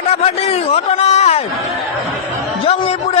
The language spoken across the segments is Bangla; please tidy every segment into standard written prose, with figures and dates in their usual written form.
ফাটাফাটি ঘটনায় জঙ্গিপুর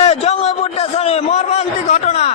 স্টেশনে মর্মান্তিক ঘটনা।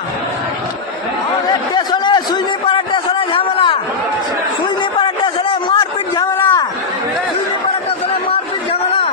আমাদের স্টেশনে সুইনিপাড়া স্টেশনে ঝামেলা, সুইনিপাড়া স্টেশনে মারপিট ঝামেলা, সুইনিপাড়া স্টেশনে মারপিট ঝামেলা।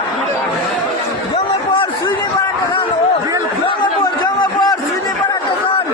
Jangipur Suinipara station, Jangipur Suinipara station.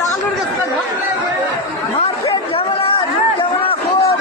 লালুর কাছে মারপিট ঝামেলা, ঝামেলা খুব।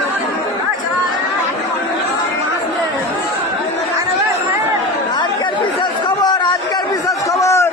আজকের বিশেষ খবর, আজকের বিশেষ খবর।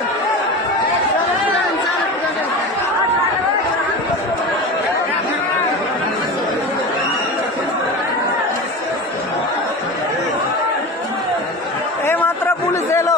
এইমাত্র পুলিশ এলো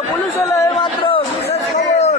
এইমাত্র। বিশেষ খবর।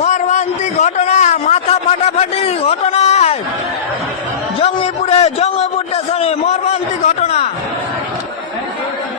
মর্মান্তিক ঘটনা, মাথা ফাটাফাটি ঘটনায় জঙ্গিপুরে